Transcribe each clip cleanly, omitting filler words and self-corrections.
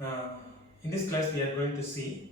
Uh, in this class, we are going to see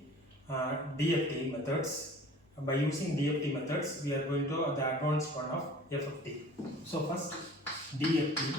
DFT methods. By using DFT methods, we are going to the advanced one of FFT. So first, DFT.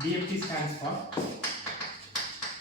DFT stands for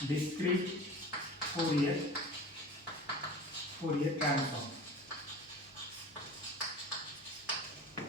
discrete Fourier transform.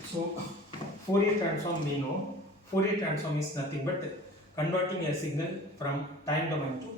So Fourier transform we know. Fourier transform is nothing but converting a signal from time domain to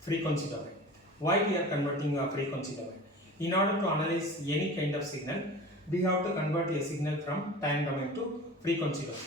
frequency domain. Why we are converting a frequency domain? In order to analyze any kind of signal, we have to convert a signal from time domain to frequency domain.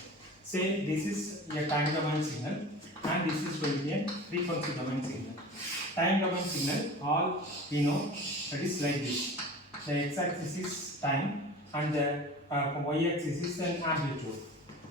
Say this is a time domain signal and this is going to be a frequency domain signal. Time domain signal, all we know that is like this. The x-axis is time and the y-axis is an amplitude.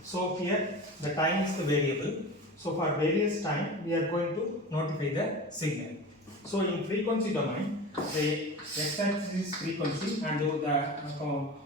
So here the time is the variable. So for various time we are going to notify the signal. So in frequency domain, the x-axis is frequency and the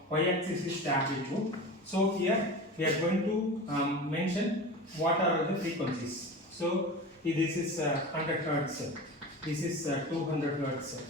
y-axis is the amplitude. So here we are going to mention what are the frequencies. So this is 100 Hertz, this is 200 Hertz,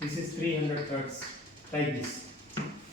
this is 300 Hertz, like this.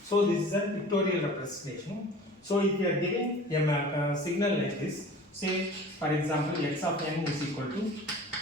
So this is a pictorial representation. So if you are giving a signal like this, say for example x of n is equal to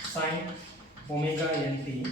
sine omega nt.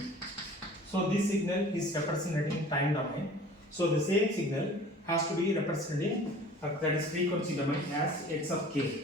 So this signal is represented in time domain. So the same signal has to be represented in that is frequency domain as x of k.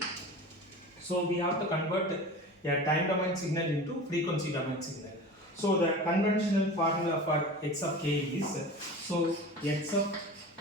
So we have to convert a time domain signal into frequency domain signal. So the conventional formula for x of k is, so x of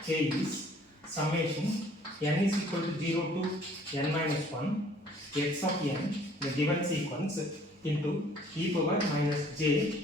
k is summation n is equal to 0 to n minus 1 x of n, the given sequence, into e power minus j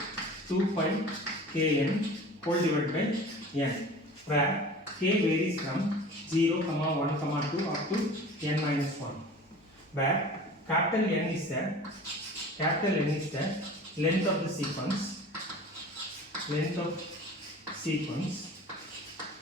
2 pi kn whole divided by n, where k varies from 0, 1, 2 up to n minus 1, where capital N is the length of the sequence,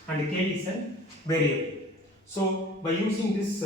and k is a variable. So by using this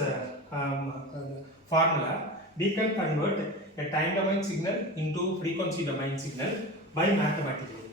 formula, we can convert a time domain signal into frequency domain signal by mathematically.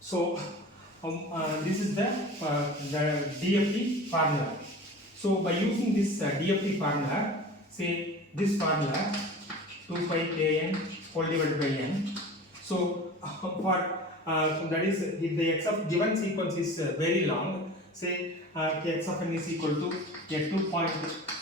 So this is the DFT formula. So by using this DFT formula, say this formula 2 pi kn whole divided by n. So for that is, if the x of given sequence is very long, say x of n is equal to a 2-point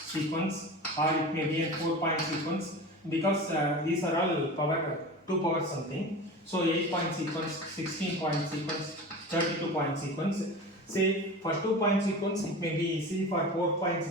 sequence, or it may be a 4-point sequence, because these are all power 2 power something. So 8-point sequence, 16-point sequence, 32-point sequence. Say for 2-point sequence it may be easy. For 4-point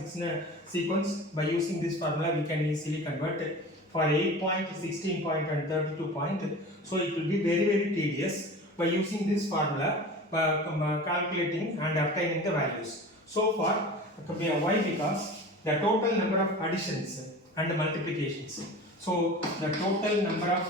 sequence, by using this formula we can easily convert it. For 8-point, 16-point and 32-point, so it will be very tedious by using this formula, calculating and obtaining the values. So far, why? Because the total number of additions and multiplications. So the total number of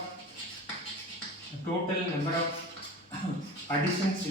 additions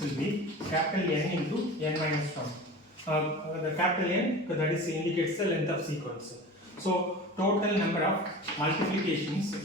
will be capital N into n minus 1. The capital N, that is indicates the length of sequence. So total number of multiplications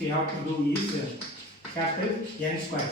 we have to do is capital N square.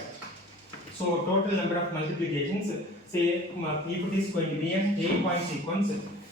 So total number of multiplications, say if it is going to be an 8-point sequence,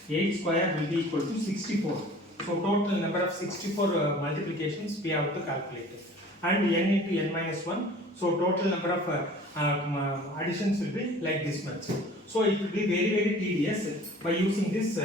8 square will be equal to 64. So total number of 64 multiplications we have to calculate. And n into n minus 1, so total number of additions will be like this much. So it will be very tedious by using this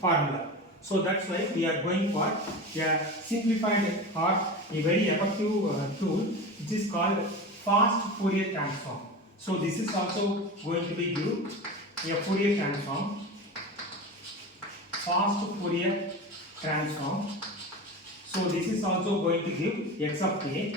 formula. So that's why we are going for a simplified or a very effective tool, which is called fast Fourier transform. So this is also going to be give a Fourier transform, fast Fourier transform. So this is also going to give x of k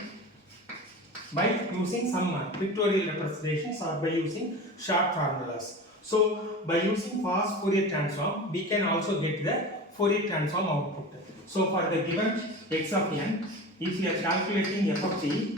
by using some pictorial representations or by using short formulas. So by using fast Fourier transform, we can also get the Fourier transform output. So for the given x of n, if we are calculating f of t,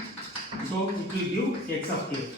so it will give x of k.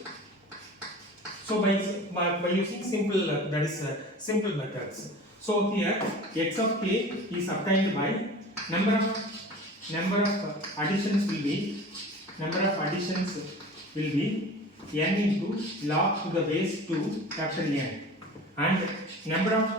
So by using simple methods. So here x of k is obtained by number of additions will be n into log to the base 2 capital N, and number of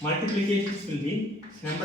multiplications will be n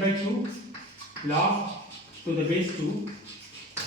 by 2 log to the base 2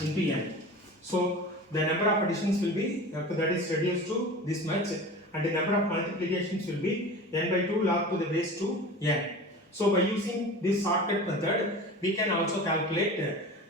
into n. So the number of additions will be that is reduced to this much, and the number of multiplications will be n by 2 log to the base 2 n. So by using this shortcut method, we can also calculate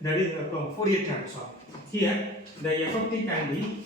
that is Fourier transform. Here the FFT can be,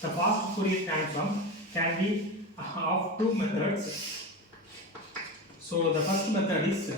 the fast Fourier transform can be of two methods. So the first method is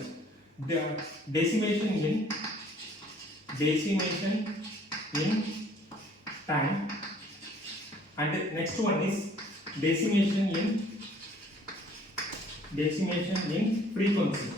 the decimation in time, and the next one is decimation in frequency.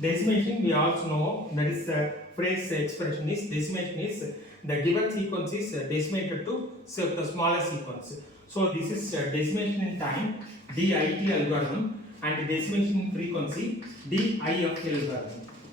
Decimation we also know, that is the phrase expression is decimation is the given sequence is decimated to the smaller sequence. So this is decimation in time, DIT algorithm, and decimation in frequency, DIFT algorithm.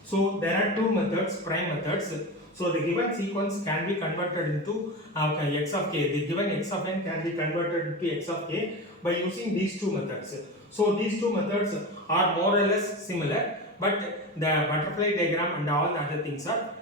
So there are two methods, prime methods. So the given sequence can be converted into x of k. The given x of n can be converted into x of k by using these two methods. So these two methods are more or less similar, but the butterfly diagram and all the other things are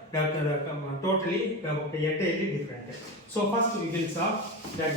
totally entirely different. So first we will solve the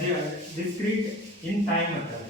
discrete in time method.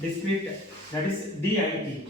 Discrete, that is DIT.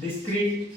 Discrete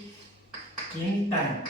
in time.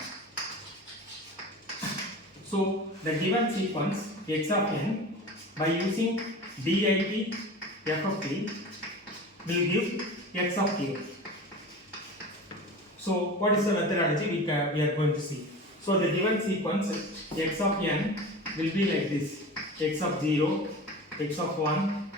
So the given sequence x of n by using DIT FFT will give x of k. So what is the methodology we are going to see? So the given sequence x of n will be like this: x of 0, x of 1,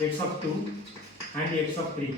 x of 2, and x of 3.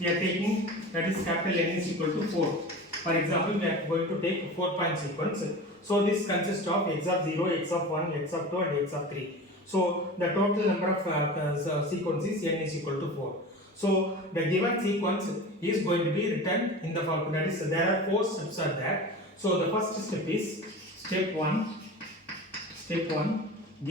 We are taking, that is capital N is equal to 4. For example, we are going to take 4-point sequence. So this consists of x of 0, x of 1, x of 2, and x of 3. So the total number of sequences n is equal to 4. So the given sequence is going to be written in the form, that is there are 4 steps are there. So the first step is step 1.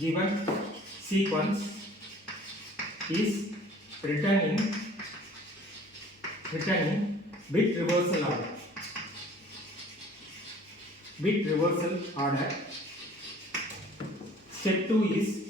Given sequence is written in bit reversal order. Step 2 is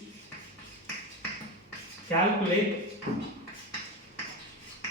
calculate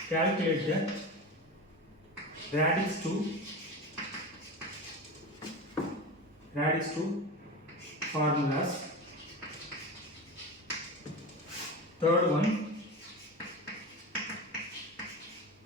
the radix to formulas. Third one,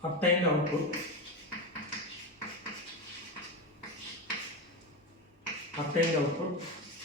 obtain the output.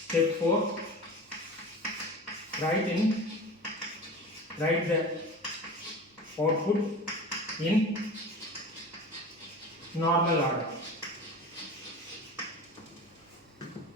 Step 4, write the output in normal order.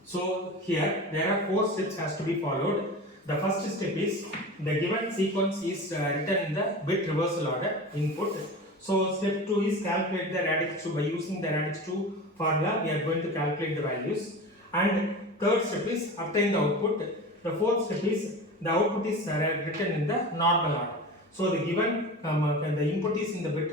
So here there are 4 steps has to be followed. The first step is the given sequence is written in the bit reversal order input. So step 2 is calculate the radix 2. By using the radix 2 formula, we are going to calculate the values. And third step is obtain the output. The fourth step is the output is written in the normal order. So the given the input is in the bit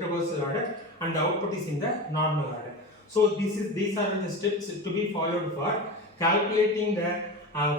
reversal order and the output is in the normal order. So these are the steps to be followed for calculating the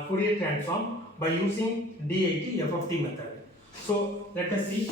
Fourier transform by using DIT FFT method. So let us see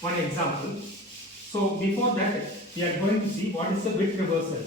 one example. So before that, we are going to see what is the bit reversal.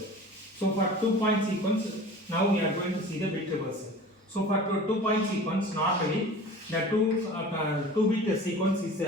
So for 2-point sequence, now we are going to see the bit reversal. So for 2-point sequence, normally the 2-bit sequence is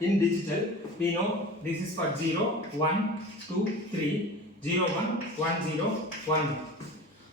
in digital. We know this is for 0, 1, 2, 3, 0, 1, 1, 0, 1.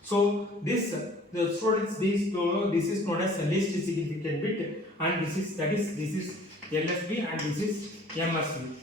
So this the students these know this is known as the least significant bit, and this is LSB and this is MSB.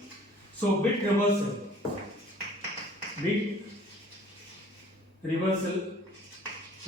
So bit reversal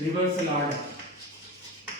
reversal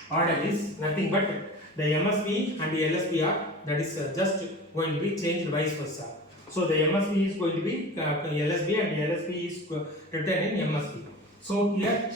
order is nothing but the MSB and the LSB are, that is just going to be changed vice versa. So the MSB is going to be LSB and the LSB is written in MSB. So here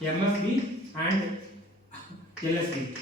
MSB and LSB.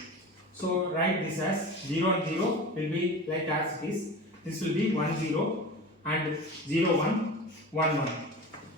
So write this as 0 and 0 will be like as it is. This will be 1 0 and 0 1 1 1.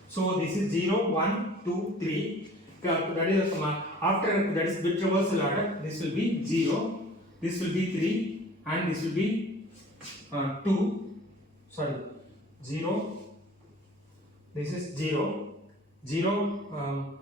So this is 0 1 2 3. That is after that is bit reversal order. This will be 0. This will be 3 and this will be 2. Sorry, 0. This is 0 0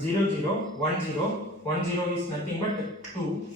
0 0 1 0. 1 0 is nothing but 2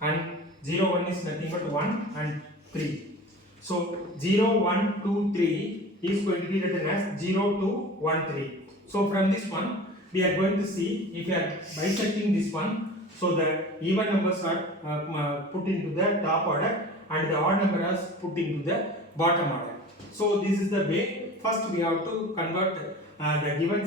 and 0 1 is nothing but 1 and 3. So 0 1 2 3 is going to be written as 0 2 1 3. So from this one we are going to see if we are bisecting this one, so the even numbers are put into the top order and the odd number is put into the bottom order. So this is the way. First we have to convert the given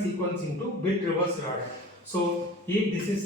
sequence into bit reversal order. So if this is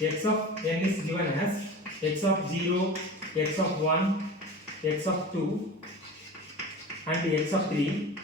x of n is given as x of 0, x of 1, x of 2 and x of 3.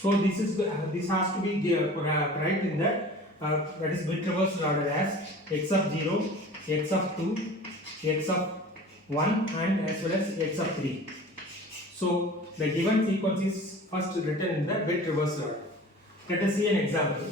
So this has to be right in the that is bit reversal order as x of 0, x of 2, x of 1 and as well as x of 3. So the given sequence is first written in the bit reversal order. Let us see an example.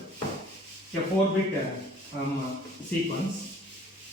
A 4-bit sequence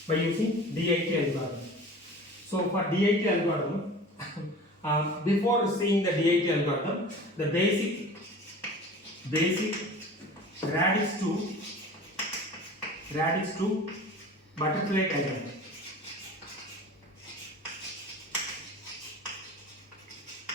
by using DFT algorithm. So for DFT algorithm, before seeing the DFT algorithm, the basic radix to butterfly diagram.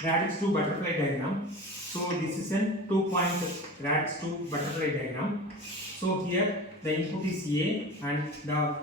Radix to butterfly diagram. So this is a 2-point radix to butterfly diagram. So here the input is A and the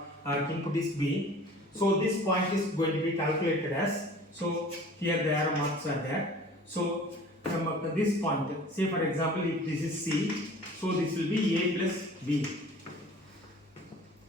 input is B. So this point is going to be calculated as, so here the arrow marks are there. So from this point, say for example if this is C, so this will be A plus B.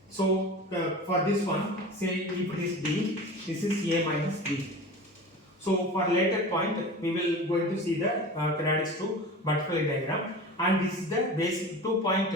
So for this one, say if it is B, this is A minus B. So for later point, we will going to see the radix to butterfly diagram, and this is the basic 2-point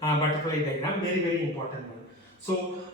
butterfly diagram, very important one. So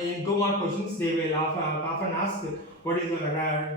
in 2 more questions they will often ask what is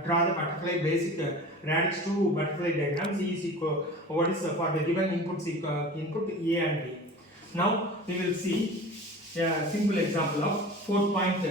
draw the butterfly basic radix to butterfly diagram. C is equal what is for the given input A and B. Now we will see a simple example of 4-point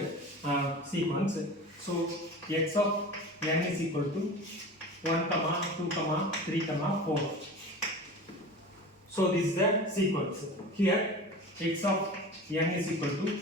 sequence. So x of n is equal to 1, 2, 3, 4. So this is the sequence. Here x of n is equal to,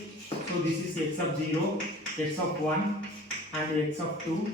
so this is x of 0, x of 1 and x of 2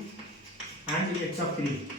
and x of 3.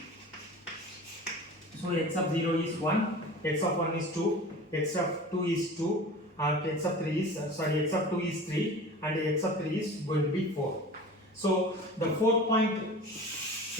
So x of 0 is 1, x of 1 is 2, x of 2 is 2, x of 3 is x of 2 is 3 and x of 3 is going to be 4. So the 4-point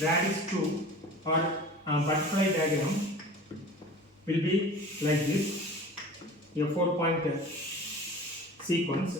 radix to or butterfly diagram will be like this. A 4-point sequence.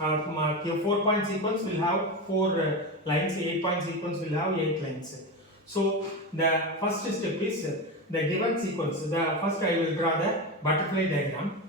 Your 4-point sequence will have 4 lines. 8-point sequence will have 8 lines. So the first step is the given sequence. The first I will draw the butterfly diagram.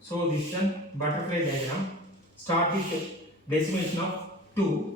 So this is a butterfly diagram. Start with decimation of 2.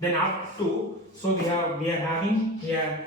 Then after 2, so we are having a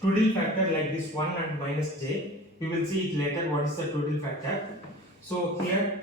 twiddle factor like this 1 and minus j. We will see it later what is the twiddle factor. So here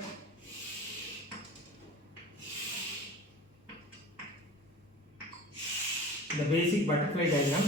the basic butterfly diagram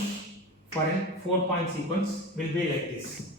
for a 4-point sequence will be like this.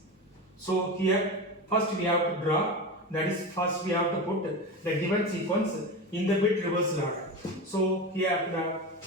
So here first we have to draw, that is first we have to put the given sequence in the bit reversal order. So here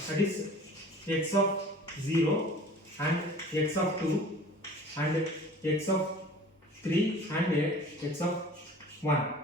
that is x of 0 and x of 2 and x of 3 and x of 1.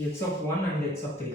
X of 1 and x of 3.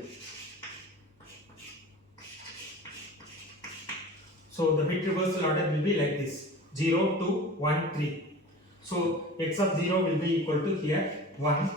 So the bit reversal order will be like this: 0, 2, 1, 3. So x of 0 will be equal to here 1,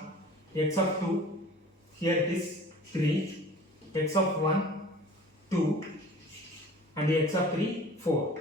x of 2, here it is 3, x of 1, 2, and the x of 3, 4.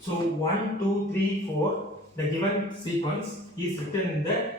So 1, 2, 3, 4, the given sequence is written in the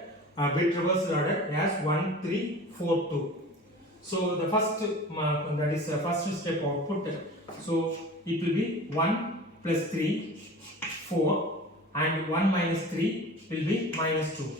bit reverse order as 1, 3, 4, 2. So the first that is first step output. So it will be 1 plus 3, 4, and 1 minus 3 will be minus 2.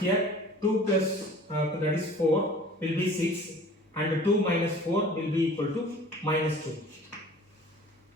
Here 2 plus that is 4 will be 6, and 2 minus 4 will be equal to minus 2.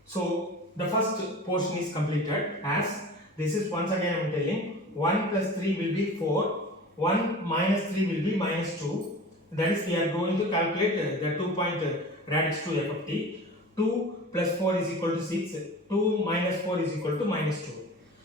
So the first portion is completed. As this is, once again I am telling, 1 plus 3 will be 4, 1 minus 3 will be minus 2. That is, we are going to calculate the 2-point radix to f of t. 2 plus 4 is equal to 6, 2 minus 4 is equal to minus 2.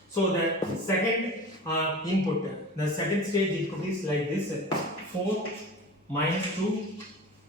So the second input, the second stage input is like this: 4 minus 2,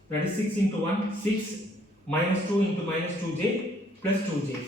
that is 6 into 1, 6, minus 2 into minus 2j plus 2j.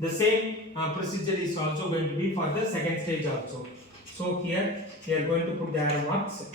The same procedure is also going to be for the second stage also. So here we are going to put the arrow marks.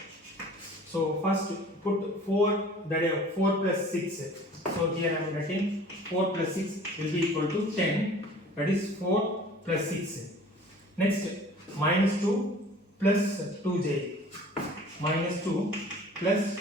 So first put 4, that is 4 plus 6. So here I am writing 4 plus 6 will be equal to 10, that is 4 plus 6. Next, minus 2 plus 2j, minus 2 plus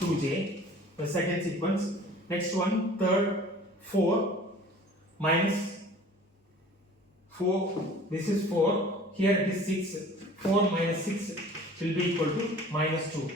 2j, the second sequence. Next one, third, 4 minus 4, this is 4, here it is 6, 4 minus 6 will be equal to minus 2.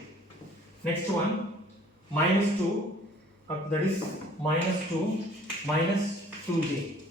Next one, minus 2, that is minus 2 minus 2j.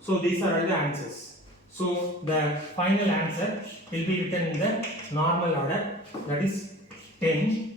So these are all the answers. So the final answer will be written in the normal order, that is 10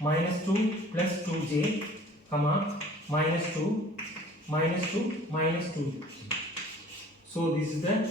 minus 2 plus 2j, comma, minus 2 minus 2 minus 2. So this is the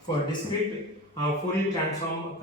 for discrete Fourier transform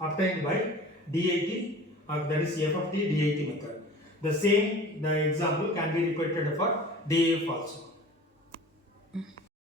obtained by DFT, that is f of t DFT method. The same, the example can be repeated for DAF also.